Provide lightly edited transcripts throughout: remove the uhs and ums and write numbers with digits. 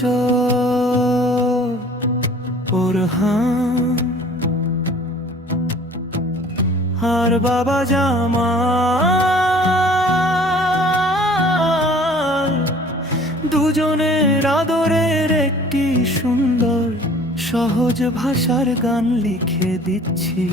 চোখ ওরহান আর বাবা জামাল, দুজনের আদরের একটি সুন্দর সহজ ভাষার গান লিখে দিচ্ছি।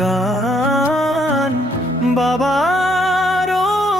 গান বাবার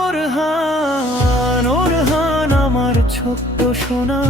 ওরহান। ওরহান আমার ছোট্ট সোনা,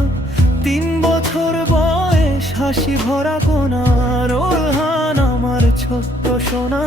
3 বছর বয়স, হাসি ভরা কোনার। ওরহান আমার ছোট্ট সোনা,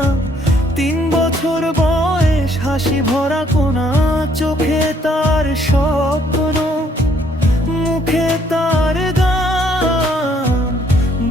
3 বছর বয়স, হাসি ভরা কোনা। চোখে তার স্বপ্ন, মুখে তার গান,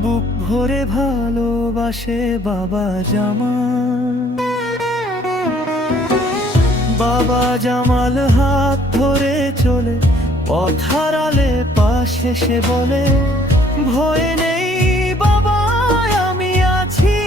বুক ভরে ভালোবাসে বাবা জামাল। বাবা জামাল হাত ধরে চলে পথ হারালে পাশে, সে বলে ভয় নেই বাবা আমি আছি।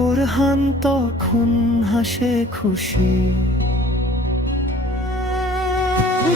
ওরহান তখন হাসে খুশি।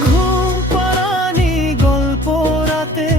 ঘুম পাড়ানি গল্প রাতে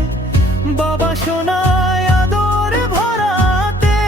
বাবা শোনায় আদর ভরাতে।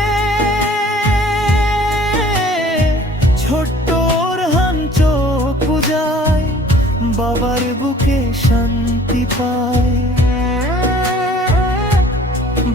ছোট্ট ওরহান চোখ বুজায়, বাবার বুকে শান্তি পায়।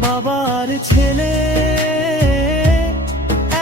বাবার ছেলে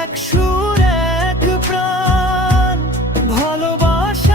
এক সুর এক প্রাণ, ভালোবাসায়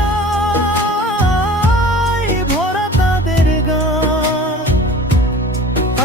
ভরা তাদের গান।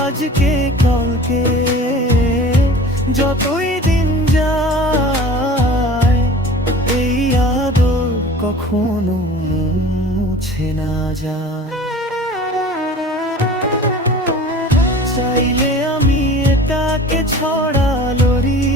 আজকে কালকে যতই দিন যায়, এই আদর কখনো মুছে না যায়। চাইলে আমি এটাকে ছড়ালরি,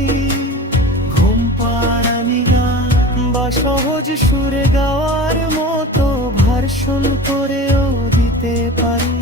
ঘুম পাড়ানি গান বা সহজ সুরে গাওয়ার মতো ভার্সন করেও দিতে পারি।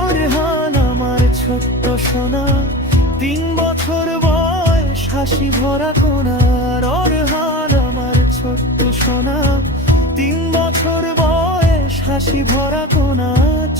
ওরহান আমার ছোট্ট সোনা, 3 বছর বয়স, হাসি ভরা কোনার। ওরহান আমার ছোট্ট সোনা, 3 বছর বয়স, হাসি ভরা কোনা।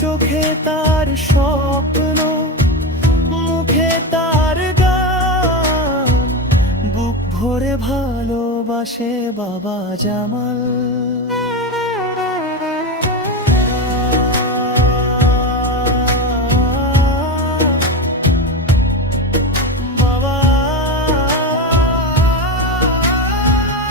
চোখে তার স্বপ্ন, মুখে তার গান, বুক ভরে ভালোবাসে বাবা জামাল।